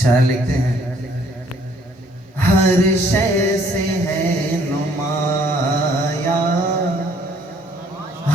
شاعر لکھتے ہیں ہر شے سے ہے نمایاں،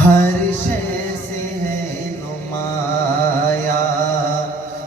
ہر شے سے ہے نمایاں،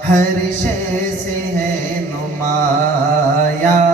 ہر شے سے ہے نمایاں،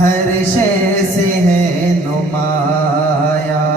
ہر شے سے ہے نمایاں،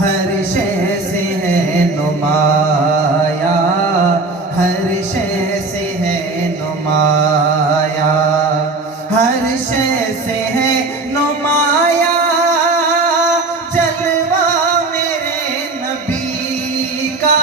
ہر شے سے ہے نمایاں، ہر شے سے ہے نمایاں، ہر شے سے ہے نمایاں، جلوہ میرے نبی کا،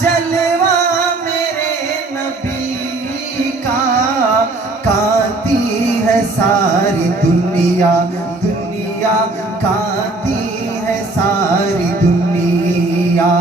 جلوہ میرے نبی کا، کاتی ہے ساری دنیا، دنیا کاتی ہے ساری دنیا،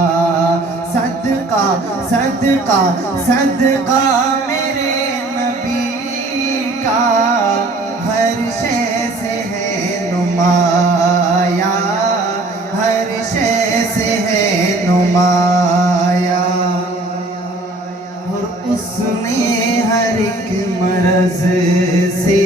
صدقہ صدقہ صدقہ میرے نبی کا، ہر شے سے ہے نمایاں، ہر شے سے ہے نمایاں، اور اس نے ہر ایک مرض سے،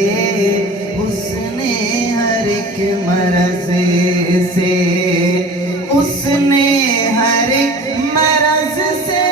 اس نے ہر ایک مرض سے، اس نے ہر ایک مرض سے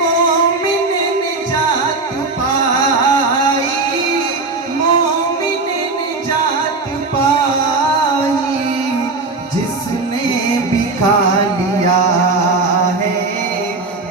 مومن نجات پائی، مومن نجات پائی، جس نے بھی کھا لیا ہے،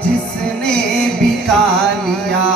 جس نے بھی کھا لیا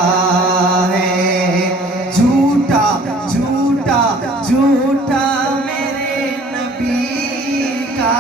ہے، جھوٹا جھوٹا جھوٹا میرے نبی کا،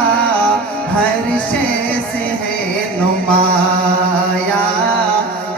ہر شے سے ہے نمایاں،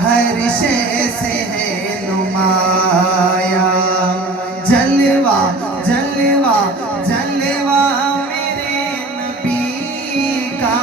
ہر شے سے ہے نمایاں، جلوہ جلوہ جلوہ میرے نبی کا،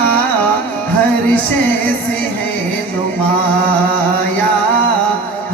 ہر شے سے ہے نمایاں،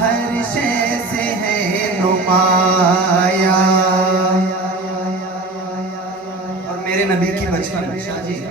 ہر شے سے ہے نمایاں، اور میرے نبی کی بچپن شاہ جی،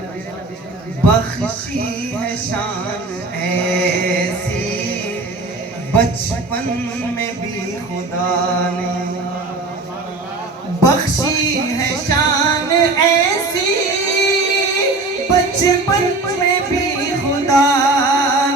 بخشی ہے شان ایسی بچپن میں بھی خدا نے، بخشی ہے شان ایسی بچپن میں بھی خدا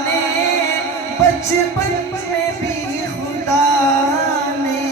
نے، بچپن میں بھی خدا نے،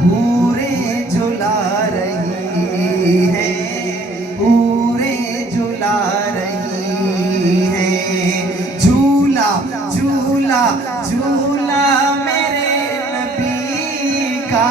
حوریں جلا رہی ہیں، حوریں جلا رہی ہیں، جھولا جھولا جھولا میرے نبی کا،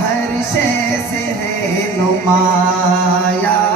ہر شے سے ہے نمایاں،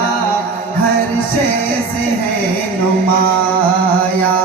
ہر شے سے ہے نمایاں،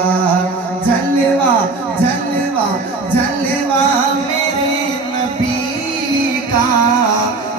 جلوہ جلوہ جلوہ میرے نبی کا،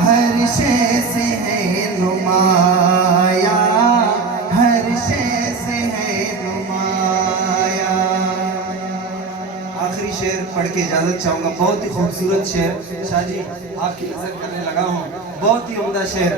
ہر شے سے ہے نمایاں، ہر شے سے ہے نمایاں۔ آخری شعر پڑھ کے اجازت چاہوں گا، بہت ہی خوبصورت شعر شاہ جی آپ کی نظر کرنے لگا ہوں، بہت ہی عمدہ شعر،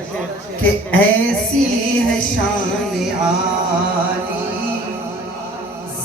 کہ ایسی ہے شان عالی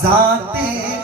ذات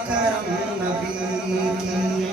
کرم نبی کی،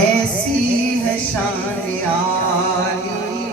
ایسی ہے شان عالی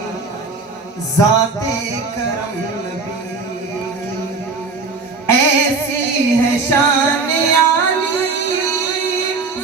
ذات کرم نبی کی، ایسی ہے شان عالی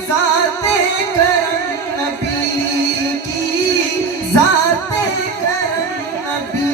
ذات کرم نبی کی، ذات کرم نبی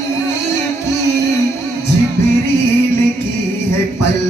کی، جبریل کی ہے پل